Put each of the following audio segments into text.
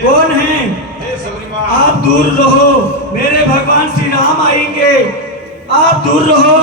कौन है? आप दूर रहो, मेरे भगवान श्री राम आएंगे। आप दूर रहो,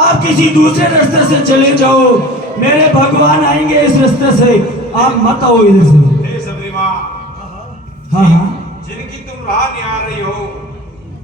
आप किसी दूसरे रास्ते से चले जाओ, मेरे भगवान आएंगे इस रास्ते से, आप मत आओ इधर से। हे सबरी माँ, हाँ हाँ, जिनकी तुम राह निहार रही हो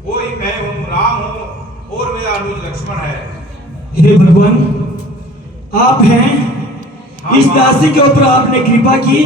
वही मैं हूँ, राम हूँ और मेरा अनुज लक्ष्मण है। हे भगवान, आप हैं? हाँ, इस माँ। दासी के ऊपर आपने कृपा की।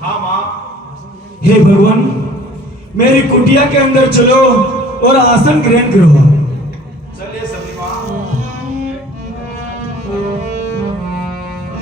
हाँ माँ। हे भगवान, मेरी कुटिया के अंदर चलो और आसन ग्रहण करो। चलिए सबरी माँ।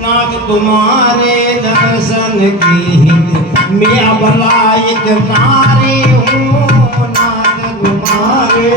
नाथ तुम्हारे दर्शन की मैं बलायक नारी हूँ, नाथ तुम्हारे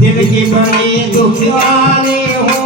दिल की बड़ी दुखियारी हो,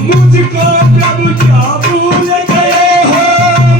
मुझको प्रभु क्या भूल गए हो,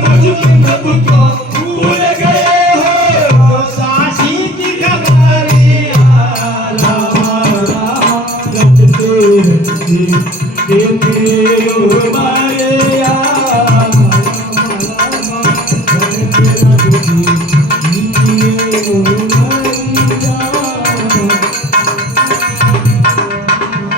मुझको प्रभु क्या भूल गए हो, सासी की खबरिया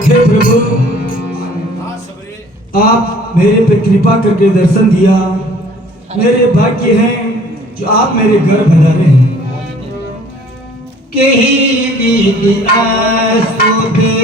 हे प्रभु, हाँ सबरी। आप मेरे पे कृपा करके दर्शन दिया। मेरे भाग्य हैं जो आप मेरे घर पधारे हैं। कहीं भी स्तुति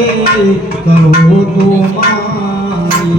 करो तुम्हारी,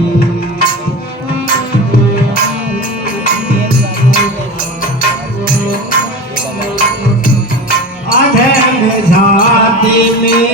अधम जाति में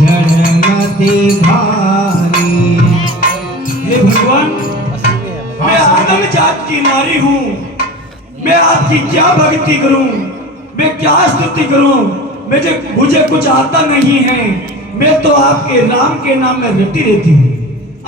जन्मति भारी। हे भगवान, मैं आदम जात की नारी हूँ, मैं आपकी क्या भक्ति करूं, मैं क्या स्तुति करूं, मुझे कुछ आता नहीं है। मैं तो आपके राम के नाम में रटी रहती हूँ।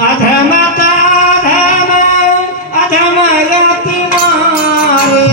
अधम अधम अधम जाति मारे,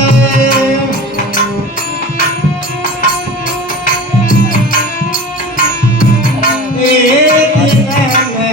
एक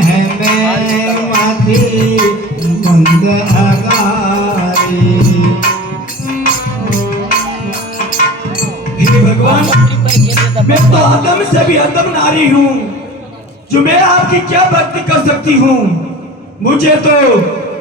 है मैं माथी बंद अगारी। हे भगवान, मैं तो आदम से भी अदम नारी हूँ, जो मैं आपकी क्या भक्ति कर सकती हूँ। मुझे तो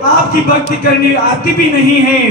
आपकी भक्ति करनी आती भी नहीं है,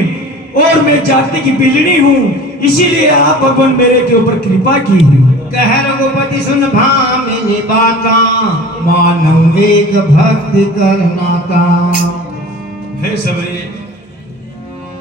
और मैं जाति की बिजली हूँ, इसीलिए आप भगवान मेरे के ऊपर कृपा की है। कह रघुपति सुन भामिनी बाता, मानव एक भक्ति करनाता। हे सबरी,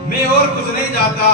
मैं और कुछ नहीं जानता,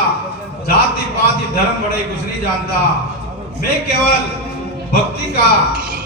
जाति पाति धर्म बड़े कुछ नहीं जानता, मैं केवल भक्ति का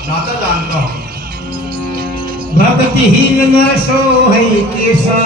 नाता जानता हूँ। भक्तिहीन नर सो है केसा,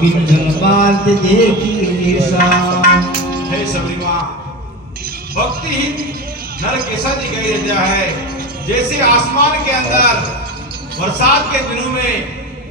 बिंदन बात देखी ऐसा। हे सबरी माँ, भक्तिहीन नर कैसा दिखाई देता है, जैसे आसमान के अंदर बरसात के दिनों में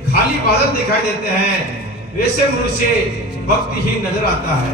खाली बादल दिखाई देते हैं, वैसे मनुष्य भक्तिहीन नजर आता है।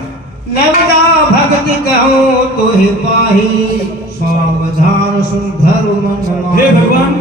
नवदा भक्ति कहो तो हे पाही, सावधान सुन धर्म मन। हे भगवान,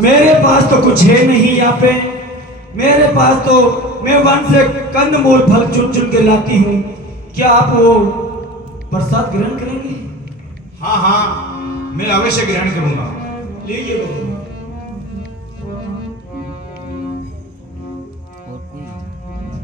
मेरे पास तो कुछ है नहीं यहाँ पे। मेरे पास तो मैं वन से कंदमूल फल चुन चुन के लाती हूँ। क्या आप वो प्रसाद ग्रहण करेंगे? हाँ हाँ, मैं अवश्य ग्रहण करूंगा। लीजिए भगवान।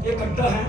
ये कट्टा है,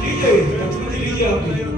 लीजिए लक्ष्मण जी, लीजिए आप लीजिए।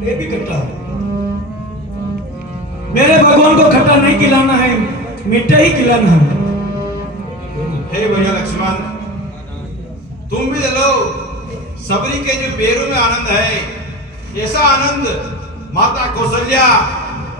ये भी खट्टा है। मेरे भगवान को खट्टा नहीं खिलाना है, मीठा ही खिलाना है। हे भैया लक्ष्मण, तुम भी ले लो। सबरी के जो पैरों में आनंद है, ऐसा आनंद माता कौशल्या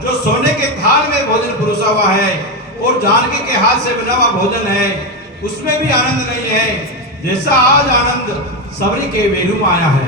जो सोने के थाल में भोजन परोसा हुआ है और जानकी के हाथ से बना हुआ भोजन है, उसमें भी आनंद नहीं है जैसा आज आनंद सबरी के वेलू में आया है।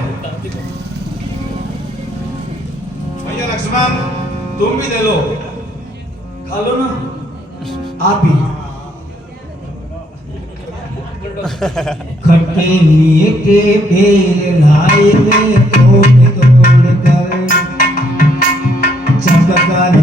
भैया लक्ष्मण, तुम भी ले लो। खा लो ना आप ही। खट्टे मीठे भेल लाई में तोड़ तोड़ कर चमकार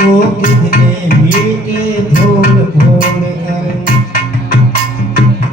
को कितने मीठे फोड़ फोड़ कर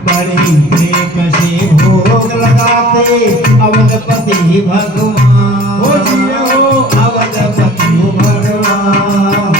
बड़ी प्रेम से भोग लगाते अवधपति भगवान हो जिए हो। अवधपति भगवान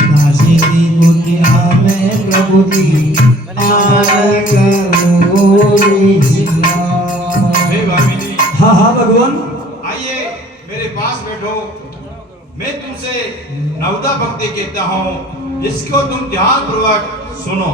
काशी की कुटिया में प्रभु जी आए करो लीला। हे भामिनी, हाँ हाँ भगवान, आइए मेरे पास बैठो। मैं तुमसे नवदा भक्ति कहता हूँ, जिसको तुम ध्यान पूर्वक सुनो।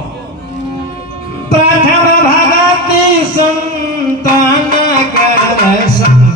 प्रथम भगति संतान कर संगा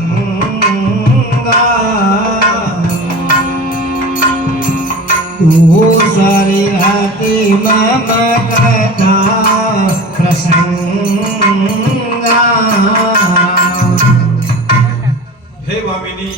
दूसरी राति मम कथा प्रसंगा। हे भामिनी,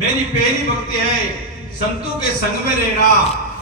मेरी पहली भक्ति है संतों के संग में रहना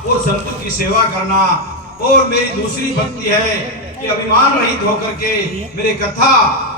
और संतों की सेवा करना, और मेरी दूसरी भक्ति है कि अभिमान रहित होकर के मेरे कथा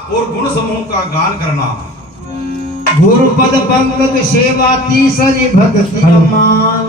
और गुण समूह का गान करना। गुरुपद पंकज सेवा तीसरी भक्ति अमान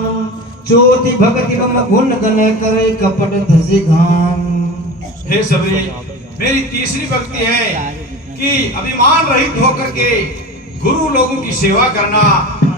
चौथी भक्ति मम गुण गण करे कपट धसी घाम। हे सबरी, मेरी तीसरी भक्ति है कि अभिमान रहित होकर के गुरु लोगों की सेवा करना,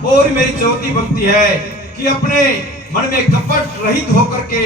और मेरी चौथी भक्ति है कि अपने मन में कपट रहित होकर के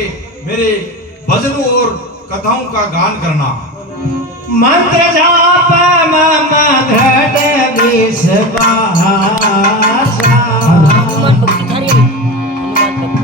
मेरे भजनों और कथाओं का गान करना। मंत्र जाप मम दृढ़ विश्वास हनुमान भक्ति थारी है, हनुमान भक्ति।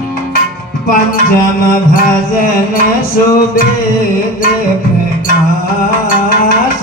पंचम भजन सुवेद प्रकाश।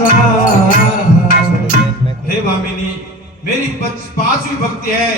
हे भामिनी, मेरी पांचवी भक्ति है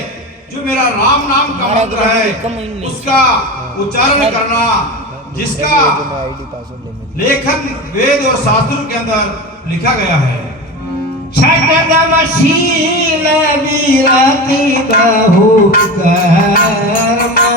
जो मेरा राम नाम का मंत्र है उसका उच्चारण करना, जिसका लेखन वेद और शास्त्रों के अंदर लिखा गया है। छठम शील विरति बहु कर्मा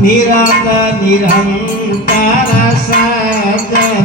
निरत निरंतर सजन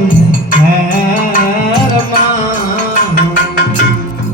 धर्मा।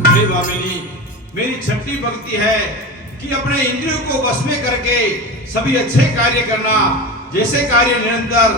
हे भामिनी, मेरी छठी भक्ति है कि अपने इंद्रियों को वश में करके सभी अच्छे कार्य करना, जैसे कार्य निरंतर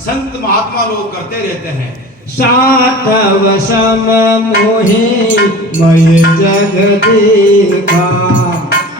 संत महात्मा लोग करते रहते हैं। सातव सम मोहि मय जग देखा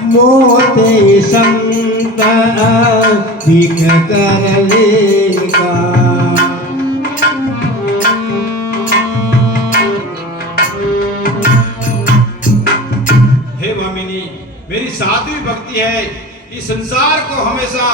मोते संत दिख कर लेगा। हे भामिनी, मेरी सातवीं भक्ति है कि संसार को हमेशा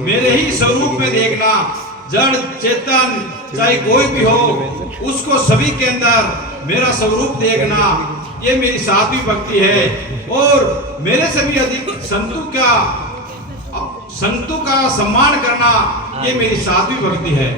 मेरे ही स्वरूप में देखना, जड़ चेतन चाहे कोई भी हो उसको सभी के अंदर मेरा स्वरूप देखना, ये मेरी सातवीं भक्ति है। और मेरे से भी अधिक संतों का सम्मान करना, ये मेरी सातवीं भक्ति है।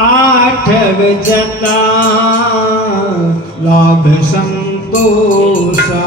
आठव जता लाभ संतोषा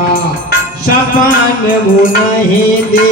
सपन वो नहीं दे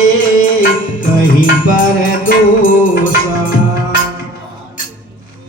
कहीं पर दोषा।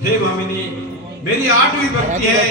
हे भामिनी, मेरी आठवीं भक्ति है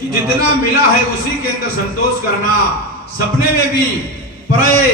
कि जितना मिला है उसी के अंदर संतोष करना, सपने में भी पराये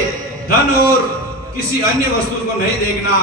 धन और किसी अन्य वस्तु को नहीं देखना,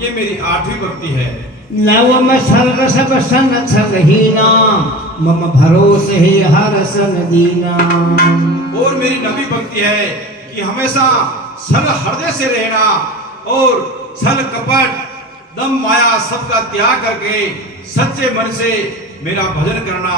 ये मेरी आठवीं भक्ति है। नवम सर्व सब सन छलहीना मम भरोसे ही हर सन दीना। और मेरी नवी भक्ति है कि हमेशा सल हृदय से रहना और छल कपट दम माया सबका त्याग करके सच्चे मन से मेरा भजन करना,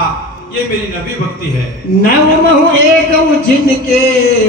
ये मेरी नवी भक्ति है। नवमहु एक जिनके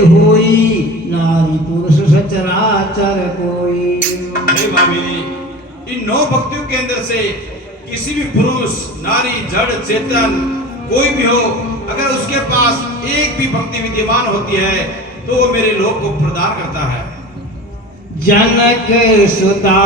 होई नारी पुरुष सचराचर कोई। हे भामिनी, इन 9 भक्तियों के अंदर से किसी भी पुरुष नारी जड़ चेतन कोई भी हो, अगर उसके पास एक भी भक्ति विद्यमान होती है तो वो मेरे लोक को प्रदान करता है। जनक सुता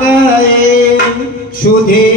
गए सुधे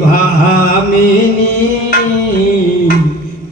भामिनी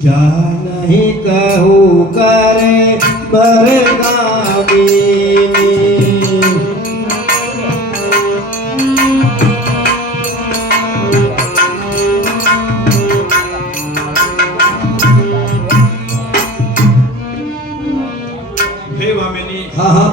जानहि कहू करे बरगामिनी।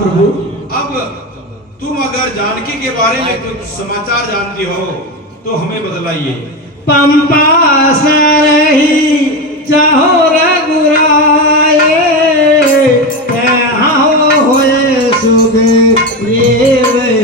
प्रभु। अब तुम अगर जानकी के बारे में कुछ समाचार जानती हो तो हमें बतलाइए। पंपा सरही चाहो रघुराए, यहाँ होए सुग्रीव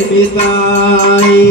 बिताए।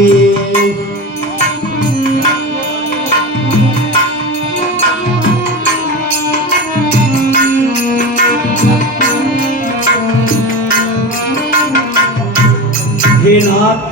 हे नाथ,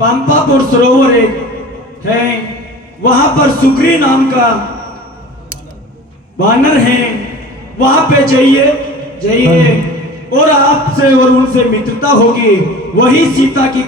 पंपापुर सरोवर एक है, वहां पर सुग्री नाम का वानर है, वहां पे जाइए जाइए और आपसे और उनसे मित्रता होगी, वही सीता की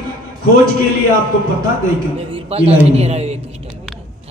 खोज के लिए आपको पता देगी। मैं वीरपाल दास नहीं रहा एक इष्ट।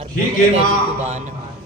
ठीक है माँ,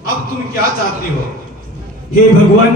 अब तुम क्या चाहती हो? हे भगवान,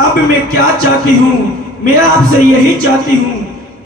अब मैं क्या चाहती हूँ, मैं आपसे यही चाहती हूँ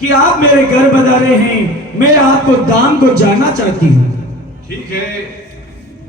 कि आप मेरे घर बधारे हैं, मैं आपको दाम को जानना चाहती हूँ। ठीक है,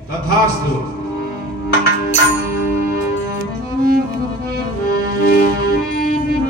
तथास्तु।